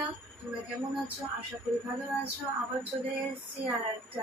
বন্ধুরা, তোমরা কেমন আছো? আশা করি ভালো আছো। আবার চলে এসেছি আর একটা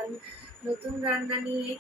নতুন রান্না নিয়ে।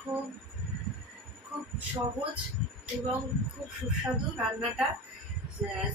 খুব খুব সহজ এবং খুব সুস্বাদু রান্নাটা,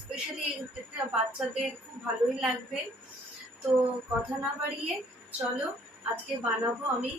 স্পেশালি বাচ্চাদের খুব ভালোই লাগবে। তো কথা না বাড়িয়ে চলো, আজকে বানাবো আমি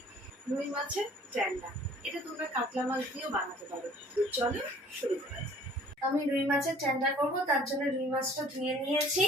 রুই মাছের ট্যান্ডা। এটা তোমরা কাতলা মাছ দিয়েও বানাতে পারো। তো চলো শুরু করা যাক। আমি রুই মাছের ট্যান্ডা করব, তার জন্য রুই মাছটা ধুয়ে নিয়েছি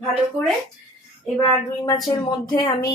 ভালো করে। এবার রুই মাছের মধ্যে আমি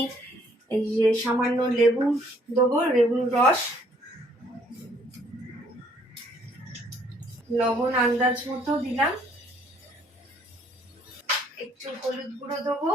এই যে সামান্য লেবু দেবো, লেবুর রস, লবণ আন্দাজ মতো দিলাম, একটু হলুদ গুঁড়ো দেবো,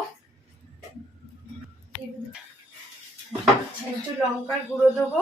একটু লঙ্কার গুঁড়ো দেবো,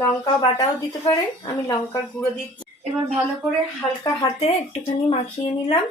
লঙ্কা বাটাও দিতে পারেন, আমি লঙ্কার গুঁড়ো দিচ্ছি। এবার ভালো করে হালকা হাতে একটুখানি মাখিয়ে নিলাম।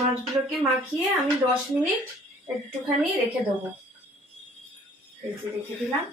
মাছগুলোকে মাখিয়ে আমি 10 মিনিট একটুখানি রেখে দেবো। এই যে রেখে দিলাম।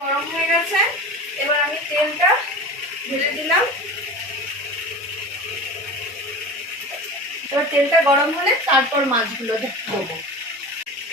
গরম হয়ে গেছে, এবার আমি তেলটা ঢেলে দিলাম। এবার তেলটা গরম হলে তারপর মাছগুলো দেবো।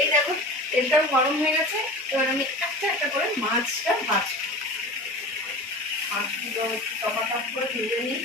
এই দেখো তেলটা গরম হয়ে গেছে, এবার আমি একটা একটা করে মাছটা ভাজবো। মাছগুলো একটু টপাটপ করে ভেজে নিই।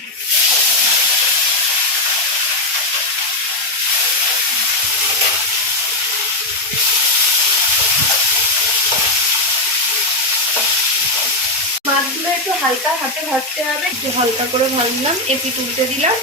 মাছগুলো একটু হালকা হাতে ভাজতে হবে, একটু হালকা করে ভাজলাম, এপিঠ উল্টে দিলাম।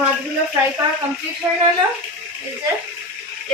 মাছগুলো ফ্রাই করা কমপ্লিট হয়ে গেল। এই যে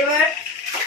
এবার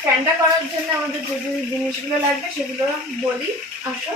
ট্যান্ডা করার জন্য আমাদের যে যে জিনিসগুলো লাগবে সেগুলো বলি, আসো।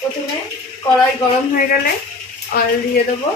প্রথমে কড়াই গরম হয়ে গেলে অয়েল দিয়ে দেবো।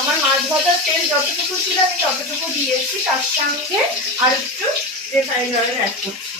আমার মাছ ভাজার তেল যতটুকু ছিল আমি ততটুকু দিয়েছি, তার সঙ্গে আর একটু রিফাইন্ড অয়েল অ্যাড করছি।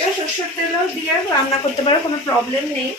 এবার সরষের তেলও দিয়ে রান্না করতে পারো, কোনো প্রবলেম নেই।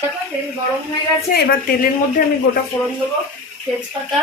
দেখো তেল গরম হয়ে গেছে, এবার তেলের মধ্যে আমি গোটা ফোড়ন দেবো। তেজপাতা,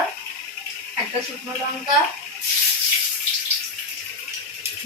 একটা শুকনো লঙ্কা,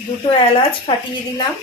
দুটো এলাচ ফাটিয়ে দিলাম,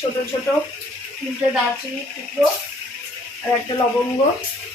ছোট ছোট 3টে দারচিনির টুকরো আর একটা লবঙ্গ,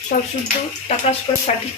সব শুদ্ধ টাকাশ করে ফাটিয়ে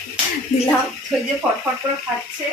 দিলাম। ওই যে ফটফট করে খাচ্ছে।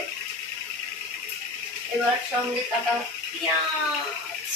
এবার সঙ্গে কাটা পেঁয়াজ,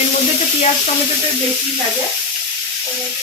এর মধ্যে তো পেঁয়াজ টমেটোটা বেশি লাগে,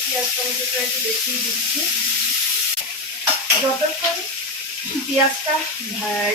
পেঁয়াজ টমেটোটা একটু বেশি দিচ্ছি। যতক্ষণ পেঁয়াজটা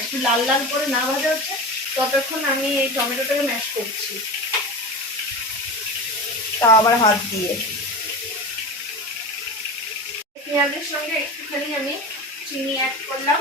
একটু লাল লাল করে না ভাজা হচ্ছে ততক্ষণ আমি এই টমেটোটাকে ম্যাশ করছি, তা আবার হাত দিয়ে। পেঁয়াজের সঙ্গে একটুখানি আমি চিনি অ্যাড করলাম।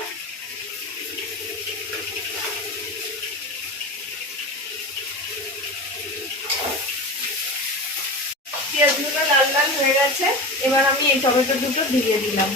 পেঁয়াজগুলো লাল লাল হয়ে গেছে, এবার আমি এই টমেটো দুটো দিয়ে দিলাম।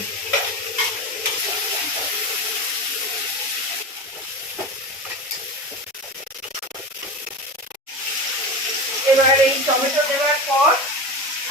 এবার এই টমেটো দেওয়ার পর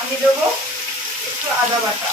আমি দেবো একটু আদা বাটা।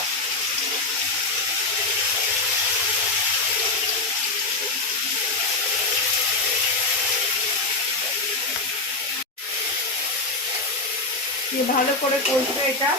ভালো করে কষবো এটা।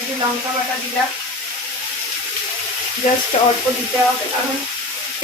একটু লঙ্কা বাটা দিলাম, জাস্ট অল্প দিতে হবে, কারণ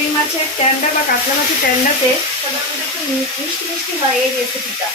এই মাছের ট্যান্ডা বা কাতলা মাছের ট্যান্ডাতে সাধারণত একটু মিষ্টি মিষ্টি হয়। এই রেসিপিটা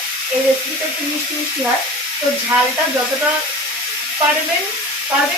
একটু মিষ্টি মিষ্টি হয়, তো ঝালটা যতটা পারবে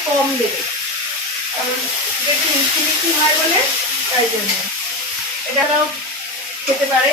কম দেবে, কারণ একটু মিষ্টি মিষ্টি হয় বলে, তাই জন্য এটাও খেতে পারে,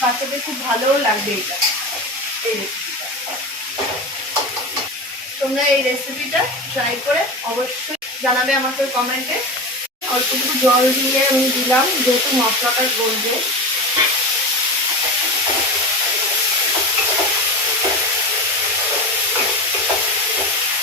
বাচ্চাদের খুব ভালোও লাগবে এটা। এই রেসিপিটা তোমরা এই রেসিপিটা ট্রাই করে অবশ্যই জানাবে আমাকে কমেন্টে। অল্পটুকু জল দিয়ে আমি দিলাম, যেহেতু মশলাটা গলবে।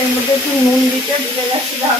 এর মধ্যে একটু নুন দিতে ভুলে গেছিলাম,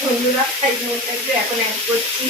বন্ধুরা, তাই নুনটা একটু এখন অ্যাড করছি।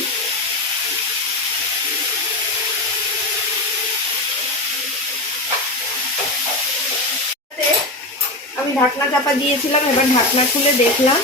ঢাকনা চাপা দিয়েছিলাম, এবার ঢাকনা খুলে দেখলাম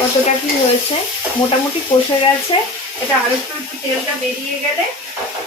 কতটা কি হয়েছে। মোটামুটি কষে গেছে। এটা আর একটু তেলটা বেরিয়ে গেলে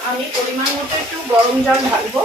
আমি পরিমাণ মতো একটু গরম জল ঢালবো।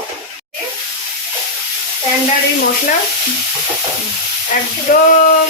স্ট্যান্ডার্ড এই মশলা একদম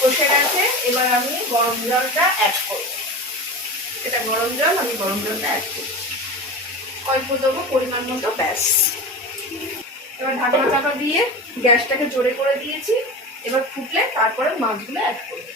কষে গেছে। এবার আমি গরম জলটা অ্যাড করব। এটা গরম জল, আমি গরম জলটা অ্যাড করছি, অল্প দেবো পরিমাণ মতো, ব্যাস। এবার ঢাকনা চাপা দিয়ে গ্যাসটাকে জোরে করে দিয়েছি। এবার ফুটলে তারপরে মাছগুলো অ্যাড করব।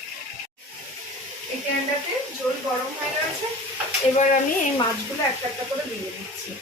এই ট্যান্ডাতে জল গরম হয়ে গেছে। এবার আমি এই মাছগুলো একটা একটা করে দিয়ে দিচ্ছি।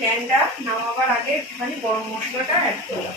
প্যানটা নামাবার আগে একটুখানি গরম মশলাটা অ্যাড করলাম।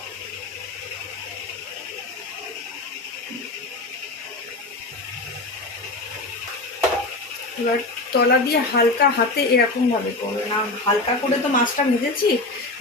এবার তলা দিয়ে হালকা হাতে এরকম ভাবে করবে না, হালকা করে তো মাছটা ভেজেছি,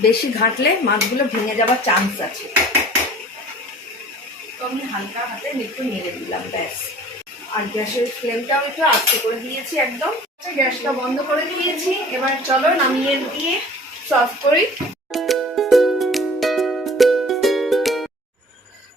বেশি ঘাটলে মাছগুলো ভেঙে যাওয়ার চান্স আছে। তো আমি হালকা হাতে একটু নেড়ে দিলাম, ব্যাস। আর গ্যাসের ফ্লেমটাও একটু আস্তে করে দিয়েছি একদম। গ্যাসটা বন্ধ করে দিয়েছি। এবার চলো নামিয়ে দিয়ে সার্ভ করি।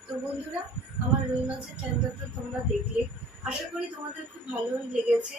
তো বন্ধুরা, আমার রুই মাছের ট্যান্ডারটা তোমরা দেখলে, আশা করি তোমাদের খুব ভালোই লেগেছে।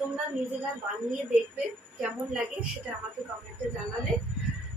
তোমরা নিজেরা বানিয়ে দেখবে, কেমন লাগে সেটা আমাকে কমেন্টে জানাবে।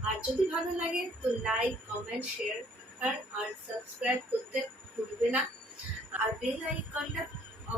আর যদি ভালো লাগে তো লাইক, কমেন্ট, শেয়ার আর সাবস্ক্রাইব করতে ভুলবে না। আর বেল আইকনটা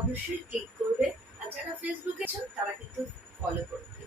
অবশ্যই ক্লিক করবে। আর যারা ফেসবুকে আছো তারা কিন্তু ফলো করবে।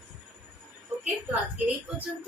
ওকে, তো আজকে এই পর্যন্ত।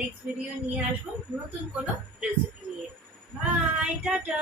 নেক্সট ভিডিও নিয়ে আসবো নতুন কোনো রেসিপি নিয়ে। Bye, tata.